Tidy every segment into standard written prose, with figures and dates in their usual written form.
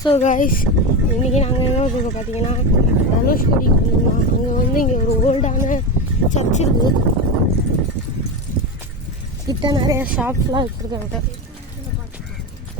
So guys, இன்றைக்கி நாங்கள் என்ன போக பார்த்தீங்கன்னா தனுஷ்கோடி வந்திருந்தோம். அங்கே வந்து இங்கே ஒரு ஓல்டான சர்ச் இருக்குது. கிட்ட நிறைய ஷாப்ஸ்லாம் வச்சுருக்காங்க.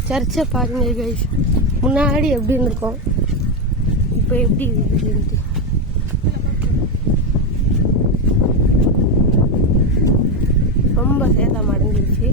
சர்ச்சை பாருங்க கைஸ், முன்னாடி எப்படி இருந்திருக்கோம், இப்போ எப்படி இருக்குன்ட்டு. ரொம்ப சேதம் அடைஞ்சிருச்சு.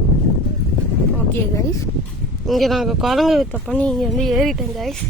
ஓகே கைஸ், இங்கே நாங்கள் குரங்கு வித்த பண்ணி இங்கே வந்து ஏறிட்டோம் கைஸ்.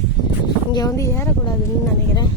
இங்கே வந்து ஏறக்கூடாதுன்னு நினைக்கிறேன்.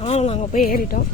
ஆனால் நாங்கள் போய் ஏறிட்டோம்.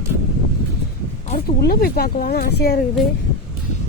அடுத்து உள்ளே போய் பார்க்கலான்னு ஆசையாக இருக்குது.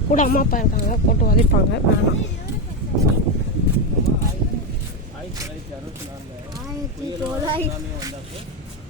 கூட அம்மா அப்பா இருக்காங்க, போட்டு உதைப்பாங்க. வேணாம்.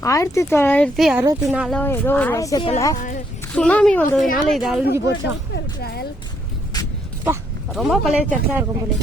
1964 ஏதோ ஒரு வருஷத்துல சுனாமி வந்ததுனால இது அழிஞ்சு போச்சா. ரொம்ப பழைய சர்ச்சா இருக்கும் போல.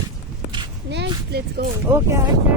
ஓகே, அடுத்து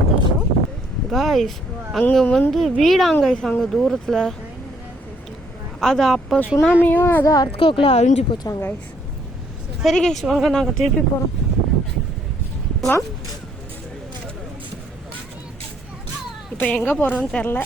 காய்ஸ், அங்கே வந்து வீடாங்காய்ஸ், அங்கே தூரத்தில் அது அப்போ சுனாமியும் ஏதோ அர்த்குவேக்கில் அழிஞ்சு போச்சாங்க காய்ஸ். சரி கைஸ், வாங்க நாங்கள் திருப்பி போகிறோம். இப்போ எங்கே போகிறோன்னு தெரில,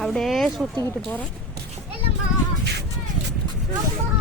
அப்படியே சுற்றிக்கிட்டு போகிறோம்.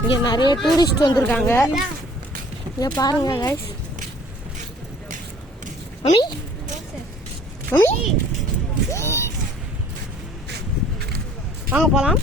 இங்கே நிறைய டூரிஸ்ட் வந்திருக்காங்க. இங்கே பாருங்க கைஸ். மம்மி மம்மி வாங்க போகலாம்.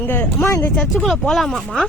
இந்த அம்மா, இந்த சர்ச்சுக்குள்ளே போகலாமாம்மா?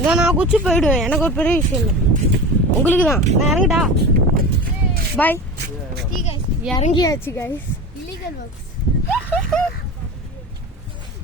இதை நான் குச்சி போயிடுவேன், எனக்கு ஒரு பெரிய விஷயம் இல்லை, உங்களுக்கு தான். நான் இறங்கிட்டா? பாய். இறங்கியாச்சு கைஸ்,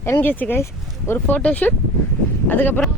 இறங்கியாச்சு கைஸ். ஒரு ஃபோட்டோ ஷூட், அதுக்கப்புறம்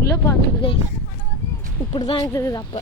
உள்ளே பார்க்குறது கைஸ். இப்படி தான் இருக்குது அப்போ,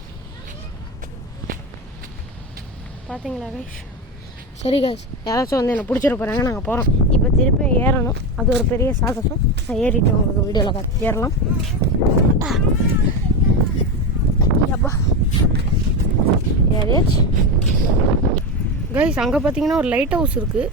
பார்த்தீங்களா கைஸ்? சரி கைஸ், யாராச்சும் வந்து என்னை பிடிச்சிட போகிறாங்க, நாங்கள் போகிறோம். இப்போ திருப்பி ஏறணும், அது ஒரு பெரிய சாகசம். நான் ஏறிட்டு உங்களுக்கு வீடியோவில் பார்த்து ஏறலாம். அப்பா ஏறியாச்சு கைஸ். அங்கே பார்த்தீங்கன்னா ஒரு லைட் ஹவுஸ் இருக்குது,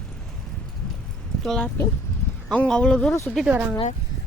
நல்லாயிருக்கு. அவங்க அவ்வளோ தூரம் சுற்றிட்டு வராங்க.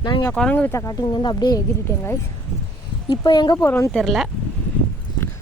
நான் இங்கே குரங்கு வித்த காட்டிங்க அப்படியே எகிரிட்டேன் கைஸ். இப்போ எங்கே போகிறோன்னு தெரில,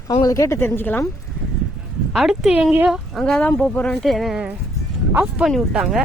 அவங்கள கேட்டு தெரிஞ்சுக்கலாம். அடுத்து எங்கேயோ அங்கே தான் போக போகிறோன்ட்டு ஆஃப் பண்ணி விட்டாங்க.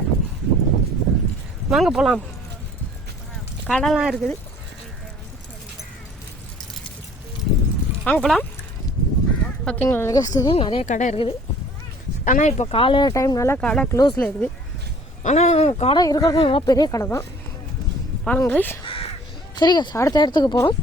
வாங்க போகலாம். கடைலாம் இருக்குது, வாங்க போகலாம். பார்த்தீங்களா நெகஸ்ட்டு நிறைய கடை இருக்குது. ஆனால் இப்போ காலையில் டைம்னால கடை க்ளோஸில் இருக்குது. ஆனால் கடை இருக்கிறது நல்லா பெரிய கடை தான். பாருங்க கைஸ். சரி கைஸ், அடுத்த இடத்துக்கு போகிறோம்,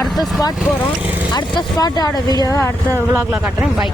அடுத்த ஸ்பாட் போகிறோம். அடுத்த ஸ்பாட்டோட வீடியோவை அடுத்த விலாகில் காட்டுறேன். பாய்.